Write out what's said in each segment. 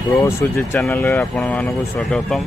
Grow सुजी channel आपण मानक स्वागतम।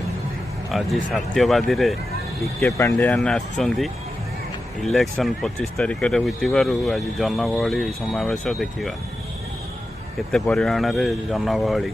आज सत्यवादी रे पीके पांड्यान आसुचंदी। इलेक्शन 25 तारिख रे होइतिबारु आज जनगहली समावेश देखिबा केते परिमाण रे जनगहली।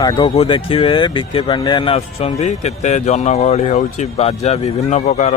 आगो को देखिए पीके पांड्यान आसुचंदी केते जनगहली होउची। बाजा विभिन्न प्रकार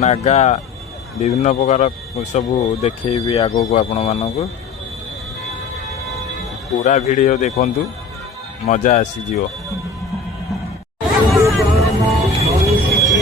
नागा विभिन्न प्रकार सबू देखी आगो को आपण मानक पूरा वीडियो देखंतु मजा आसीजिवो।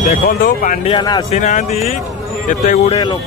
देखंतु पांड्यान आसी नांदी केते गुडे लोक।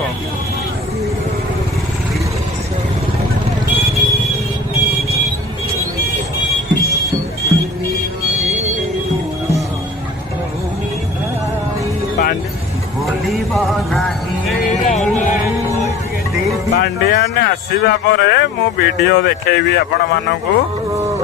पांड्यान आसवा पर मु वीडियो देखेबी आपण मानकु।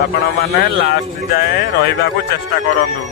आपण माने लास्ट जाए रहिबा को चेष्टा करंतु।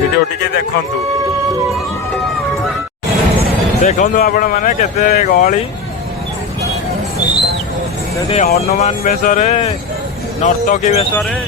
वीडियो टिके देखंतु। देखंतु आपण माने केते गहली। सेठी हनुमान बेसरे नर्तकी बेसरे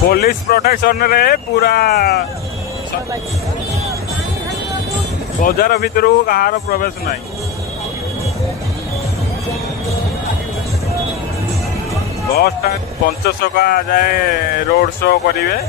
पुलिस प्रोटेक्शन रे पूरा बजार भीतर कहार प्रवेश नहीं। बस स्टैंड पंचसखा जाए रोड शो करेंगे।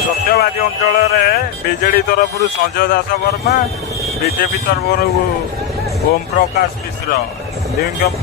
सत्यवादी अंचल बीजेडी तरफ संजय दास वर्मा, बीजेपी तरफ ओम प्रकाश मिश्र, लिंगम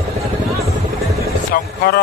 शंकर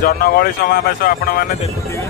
जनगहली समावेश आपण मैंने देखुथिबे।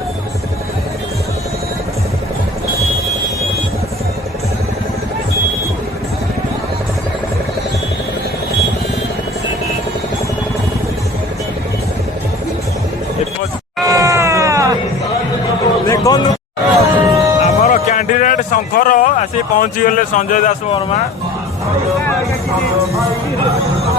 देखो आमर कैंडिडेट शंकर आसी पहुंची गले संजय दास वर्मा।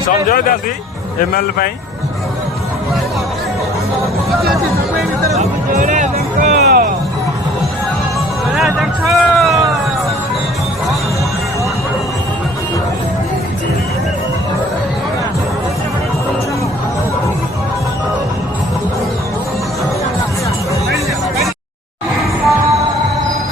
संजय दासी एमएल पाई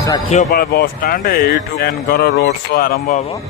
साखीपाल बस स्टाण्ड एनकर रोड शो आरंभ हम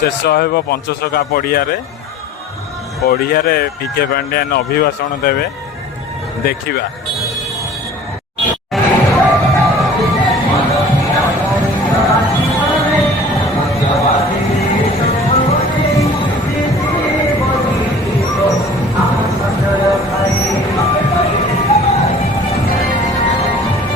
शेष हो पंचसखा पड़िया पीके पांड्यान अभिभाषण देवे देखिबा।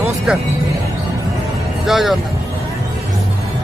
नमस्कार, जय जगन्नाथ।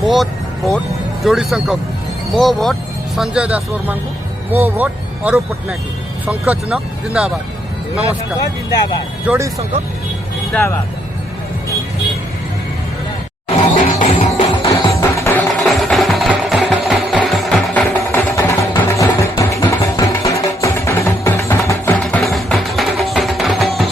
मोर भोट जोड़ी संख्यक मो भोट संजय दास वर्मा को, मो भोट अरूप पट्टनायक शंख चिन्ह जिंदाबाद। नमस्कार, जिंदाबाद। जोड़ी संख्यक जिंदाबाद।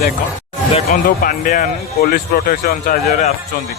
ଦେଖନ୍ତୁ ପାଣ୍ଡିଆନ ପୋଲିସ ପ୍ରୋଟେକ୍ସନ ସାହାଯ୍ୟରେ ଆସୁଛନ୍ତି।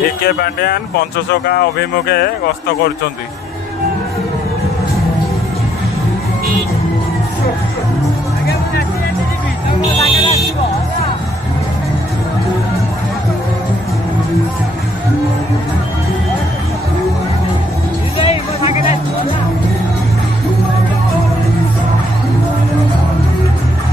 ଭିକେ ପାଣ୍ଡିଆନ ପଞ୍ଚସଖା ଅଭିମୁଖେ ଗସ୍ତ କରୁଛନ୍ତି।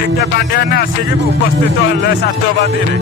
ଭିକେ ପାଣ୍ଡିଆନ ଆସିକି ଉପସ୍ଥିତ ହେଲେ ସାତ୍ୟବାଦୀରେ।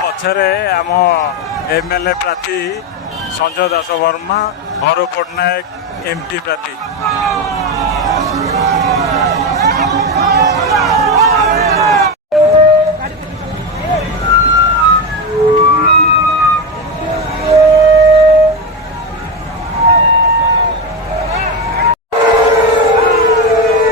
ପଛରେ ଆମ MLA ପ୍ରାର୍ଥୀ ସଞ୍ଜୟ ଦାସ ବର୍ମା, ଅରୁପ ପଟ୍ଟନାୟକ MP ପ୍ରାର୍ଥୀ।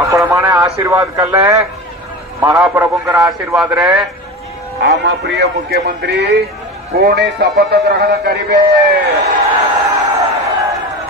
आपण माने आशीर्वाद कले महाप्रभुंकर आशीर्वाद रे आम प्रिय मुख्यमंत्री पुणी शपथ ग्रहण करिवे।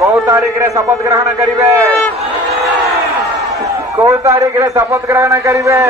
कौ तारीख रे शपथ ग्रहण करिवे? कौ तारीख रे शपथ ग्रहण करिवे?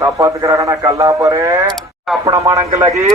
शपथ ग्रहण कला परे आपण मानक लगी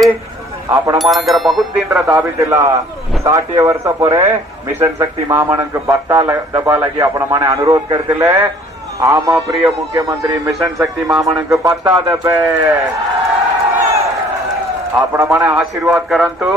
आपण मानकर बहुत दिन रा दाबी दिला 60 वर्ष परे मिशन शक्ति महामानक बत्ता दबा लगी आपण माने अनुरोध करतिले। आम प्रिय मुख्यमंत्री मिशन शक्ति महामानक बत्ता देबे। आपण माने आशीर्वाद करंतु।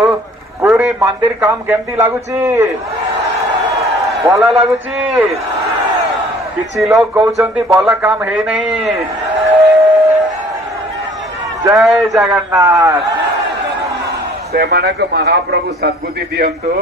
पूरी मंदिर काम केमती लागुची? भला लागुची? किछि लोग कहउचंती भला काम हे नहीं। जय जगन्नाथ। सेमानक महाप्रभु सद्बुद्धि दियंतु।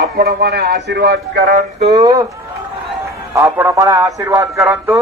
आपण माने आशीर्वाद करंतु। आपण माने आशीर्वाद करंतु।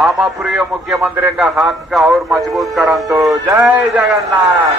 आम प्रिय मुख्यमंत्री का हाथ का और मजबूत करंतु। जय जगन्नाथ।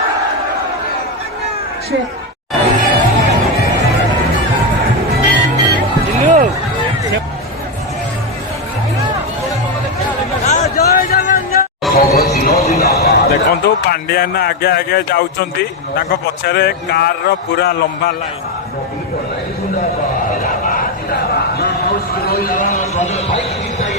देखो पांडियान आगे आगे जाउचंती, ताको पछरे कार रो पूरा लंबा लाइन।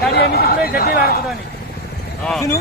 गाड़ी एमती पूरा जेटी बाहर करवानी सुनु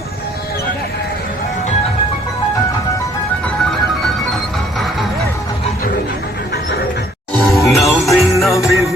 Novin, Novin,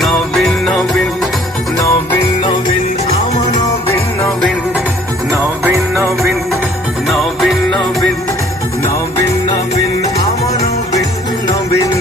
Novin, Novin, Novin, Novin, I'm a Novin, Novin, Novin, Novin, Novin, Novin, Novin, Novin, I'm a Novin, Novin.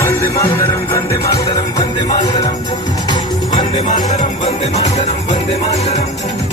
Vande Mataram, Vande Mataram, Vande Mataram, Vande Mataram, Vande Mataram, Vande Mataram,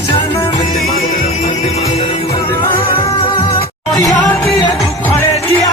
Janam, Vande Mataram, Vande Mataram, Vande Mataram. यार दिया तू खड़े दिया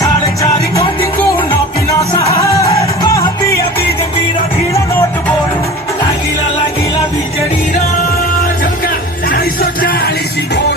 साढ़े 4 कोटी को ना पिना सहाय आह पिया बीज बीरा धीरा नोट बोल लागिला बीजड़ी रा झटका 440 बोल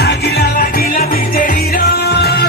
लागिला बीजड़ी रा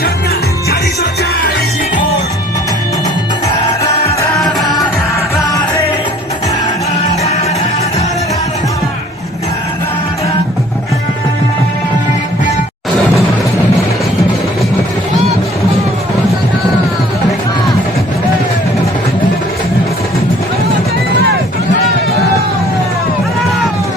झटका 440 बोल रा रे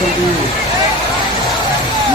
होती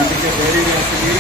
ଟିକେ ଡେରିରେ ଆସିଲି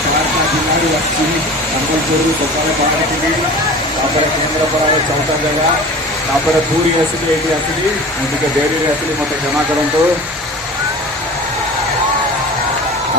4ଟା ଜିଲ୍ଲାରୁ ଆସିଛି ସମ୍ବଲପୁରରୁ ସକାଳେ ବାହାରିଥିଲି ତାପରେ କେନ୍ଦ୍ରାପଡ଼ାରେ 14ଟା ଜାଗା ତାପରେ ପୁରୀ ଆସିଲି ଏଇଠି ଆସିଲି ମୁଁ ଟିକେ ଡେରିରେ ଆସିଲି ମୋତେ କ୍ଷମା କରନ୍ତୁ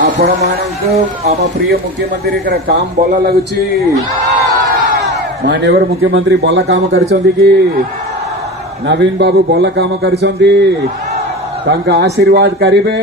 ଆପଣମାନଙ୍କୁ ଆମ ପ୍ରିୟ ମୁଖ୍ୟମନ୍ତ୍ରୀଙ୍କର କାମ ଭଲ ଲାଗୁଛି ମାନ୍ୟବର ମୁଖ୍ୟମନ୍ତ୍ରୀ ଭଲ କାମ କରିଛନ୍ତି କି ନବୀନ ବାବୁ ଭଲ କାମ କରିଛନ୍ତି ତାଙ୍କ ଆଶୀର୍ବାଦ କରିବେ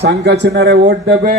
शंख चिन्ह वोट देवे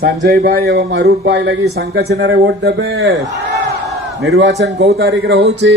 संजय भाई एवं अरूप भाई लगी शंख चिन्ह वोट देवे निर्वाचन कौ तारीख रे होची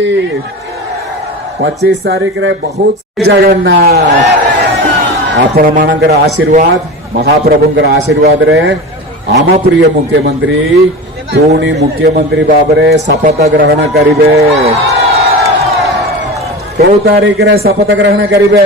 25 तारीख रे बहुत जगन्नाथ आपण मानकर आशीर्वाद महाप्रभुंकर आशीर्वाद रे आम प्रिय मुख्यमंत्री पुणी मुख्यमंत्री बाबरे शपथ ग्रहण करिवे कौ तारीख रे शपथ ग्रहण करिवे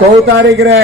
कौ तारीख रे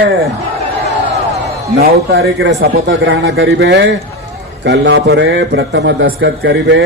9 तारीख रे शपथ ग्रहण करिवे कल्ला परे प्रथम दस्तखत करिवे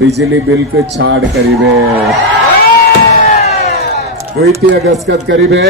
बिजली बिल को छाड़ करिवे द्वितीय दस्तखत करिवे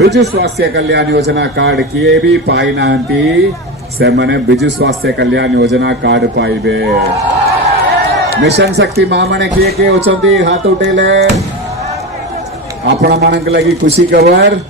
बिजु स्वास्थ्य कल्याण योजना कार्ड किए भी पाई नांती से मने बिजु स्वास्थ्य कल्याण योजना कार्ड पाइबे मिशन शक्ति मामने किए होचंती हाथ उठेले आपण मानक लगी खुशी खबर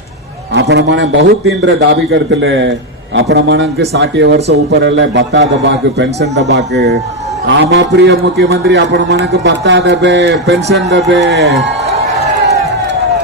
आपण माने बहुत दिन रे दाबी करते आपण मानक 60 वर्ष ऊपर हेले भत्ता दबाक पेंशन दबाक आम प्रिय मुख्यमंत्री आपण मानक भत्ता देबे पेंशन देबे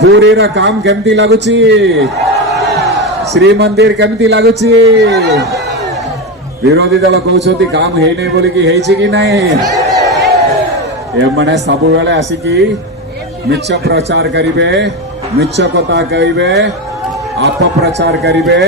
पूरी रा काम केमती लागुची श्री मंदिर केमती लागुची विरोधी दल कहउछती काम हेई नै बोली कि हेई छि कि नै ए माने सब बेले आसिकी मिछ प्रचार करिवे मिछ कथा कहिबे अपप्रचार करिवे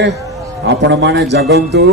आपण माने जगंतु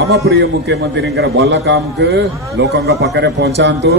आम प्रिय मुख्यमंत्री भल काम के लोकों पाखे पहुंचातु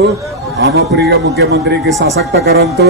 आम प्रिय मुख्यमंत्री की सशक्त करंतु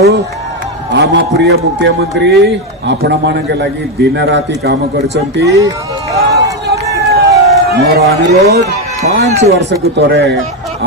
आम प्रिय मुख्यमंत्री आपण मानक लगी दिन राति काम करचंती मोर अनुरोध 5 वर्ष को तोरे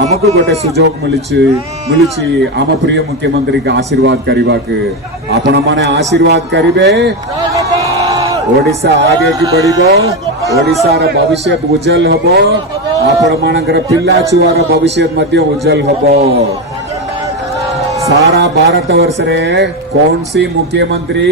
आमको गोटे सुजोग मिलुची आम प्रिय मुख्यमंत्री का आशीर्वाद करवा के आपण माने आशीर्वाद करिवे ओडिशा आगे की बढ़िबो ओडिशा रा भविष्य उज्जवल हबो आपण मानकर पिल्ला छुआर भविष्य मध्य उज्जवल हबो सारा भारत वर्ष रे कौन सी मुख्यमंत्री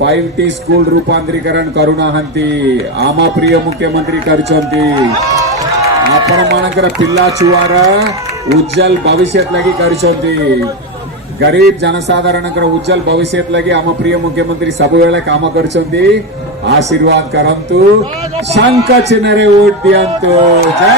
5T स्कूल रूपांतरीकरण करुनाहंती आम प्रिय मुख्यमंत्री करचंती आपण मानकर पिल्ला छुआर उज्जवल भविष्य लगी करचंती गरीब जनसाधारण उज्जवल भविष्य लगी आम प्रिय मुख्यमंत्री सब बेले काम करचंती आशीर्वाद करंतु शंख चिन्ह रे वोट दियंतु जय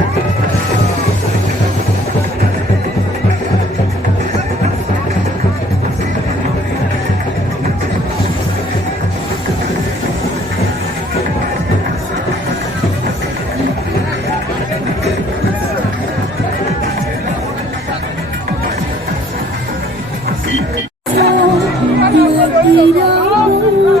Hãy subscribe cho kênh Ghiền Mì Gõ để không bỏ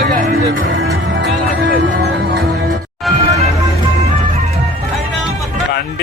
lỡ những video hấp dẫn.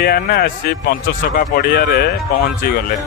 Pandian ଆସି ପଞ୍ଚସଖା ପଡ଼ିଆରେ ପହଞ୍ଚିଗଲେ।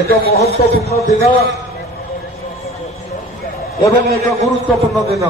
ଏକ ମହତ୍ୱପୂର୍ଣ୍ଣ ଦିନ ଏବଂ ଏକ ଗୁରୁତ୍ୱପୂର୍ଣ୍ଣ ଦିନ।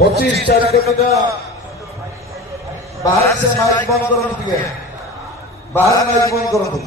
25 ତାରିଖ ଦିନ ବାହାରେ ସେ ମାଇକ୍ ବନ୍ଦ କରନ୍ତୁ, ଟିକେ ବାହାରେ ମାଇକ୍ ବନ୍ଦ କରନ୍ତୁ।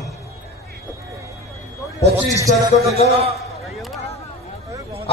25 ତାରିଖ ଦିନ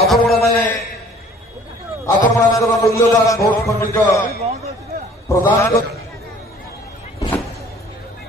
ଆପଣମାନେ ଆପଣମାନଙ୍କର ମୂଲ୍ୟବାନ ଭୋଟ ଖଣ୍ଡିକ ପ୍ରଦାନ କରି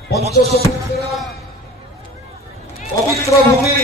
ପଞ୍ଚସଖାର ପବିତ୍ର ଭୂମି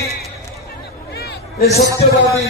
ଏ ସତ୍ୟବାଦୀ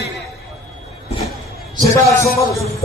ସେବା ସମର୍ପିତ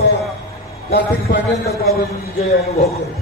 କାର୍ତ୍ତିକ ପାଣ୍ଡିଆନଙ୍କ ନିଜେ ଅନୁଭବ କରେ।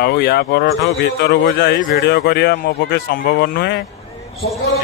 ଆଉ ୟା ପରଠୁ ଭିତରକୁ ଯାଇ ଭିଡ଼ିଓ କରିବା ମୋ ପକ୍ଷେ ସମ୍ଭବ ନୁହେଁ।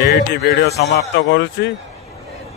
ଏଇଠି ଭିଡ଼ିଓ ସମାପ୍ତ କରୁଛି।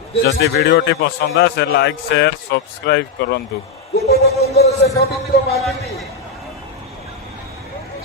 ଯଦି ଭିଡ଼ିଓଟି ପସନ୍ଦ ଆସେ ଲାଇକ୍ ସେୟାର ସବସ୍କ୍ରାଇବ୍ କରନ୍ତୁ। ଗୋପବନ୍ଧୁଙ୍କର ସେ ପବିତ୍ର ମାଟିକି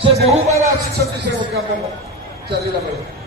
ସେ ବହୁବାର ଆସିଛନ୍ତି ସେ କାମ ଚାଲିଲା ବେଳେ।